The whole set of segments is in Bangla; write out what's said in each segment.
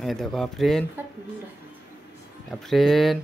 এই দেখো আফরিন, আফরিন,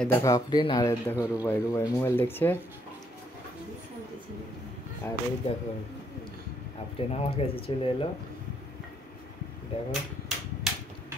এই দেখো আফরিন, আর এই দেখো রুবাই। রুবাই মোবাইল দেখছে। আর এই দেখো আফরিন আমার কাছে চলে এলো, দেখো।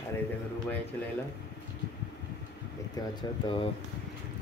আর এই দেখো রুবাই চলে এলো, দেখতে পাচ্ছ তো।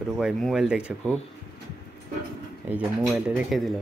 রুবাই মোবাইল দেখছে খুব, এই যে মোবাইলটা রেখে দিল,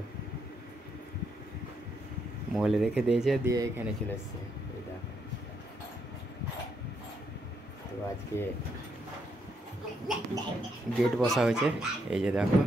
মোবাইলে রেখে দিয়েছে, দিয়ে এখানে চলে এসছে। এই দেখো, তো আজকে গেট বসা হয়েছে, এই যে দেখো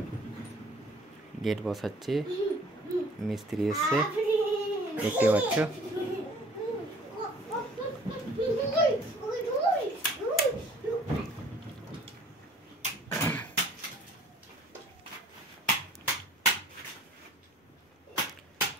গেট বসাচ্ছে, মিস্ত্রি এসছে, দেখতে পাচ্ছ।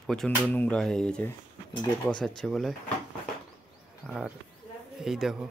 প্রচণ্ড নোংরা হয়ে গেছে গেট বসাচ্ছে বলে। আর এই দেখো,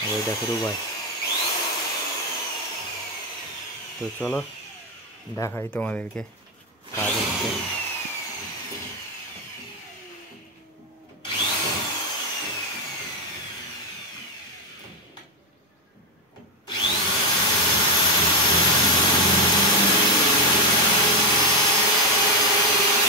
আর এই দেখো রুবাই। তো চলো দেখাই তোমাদেরকে কাজ হচ্ছে।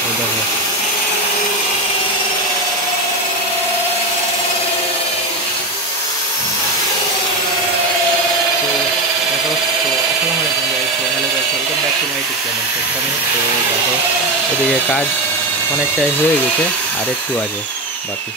এই দেখো, তো দেখো, তো আসসালামু আলাইকুম গাইস, তো hello guys, welcome back to my YouTube channel সেখানে। তো দেখো এদিকে কাজ অনেকটাই হয়ে গেছে, আর একটু আছে বাকি।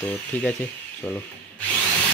তো ঠিক আছে, চলো।